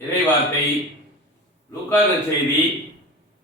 இறைவார்த்தை லூக்கா நற்செய்தி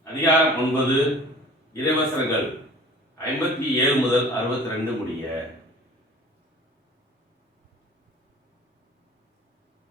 அதிகாரம் 9 இறைவசனங்கள் 57 முதல் 62 முடிய.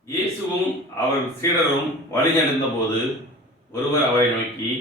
இயேசுவும் அவர் சீடரும் வழி நடந்தபோது ஒருவர் அவரை நோக்கி,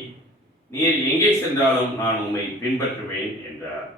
நீர் எங்கே சென்றாலும் நான் உம்மை பின்பற்றுவேன் என்றார்.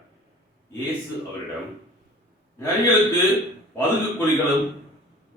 இயேசு அவரிடம், நரிகளுக்கு பதுங்கு குழிகளும்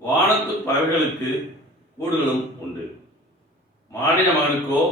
வானத்து பறவைகளுக்கு கூடுகளும் உண்டு, மானிட மகனுக்கோ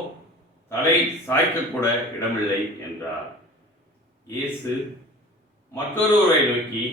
தலை சாய்க்கக்கூட இடமில்லை என்றார். இயேசு மற்றொருவரை நோக்கி,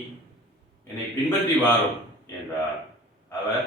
என்னை பின்பற்றி வாரும் என்றார். அவர்,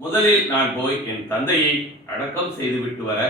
முதலில் நான் போய் என் தந்தையை அடக்கம் செய்துவிட்டு வர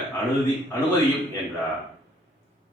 அனுமதியும் என்றார்.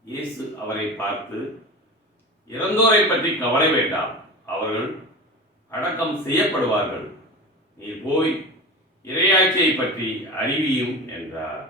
இயேசு அவரை பார்த்து, இறந்தோரை பற்றி கவலை வேண்டாம், அவர்கள் அடக்கம் செய்யப்படுவார்கள். நீ போய் இறையாட்சியை பற்றி அறிவியும் என்றார்.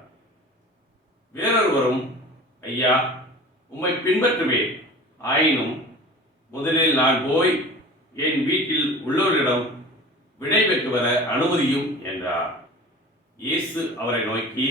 வேறொருவரும், ஐயா, உம்மை பின்பற்றுவேன், ஆயினும் முதலில் நான் போய் என் வீட்டில் உள்ளவரிடம் விடை பெற்று வர அனுமதியும் என்றார். இயேசு அவரை நோக்கி,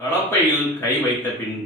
கலப்பையில் கை வைத்த பின்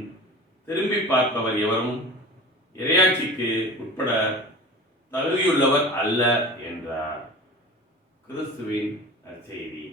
திரும்பி பார்ப்பவர் எவரும் இறையாட்சிக்கு உட்பட தகுதியுள்ளவர் அல்ல என்றார். கிறிஸ்துவின் நற்செய்தி.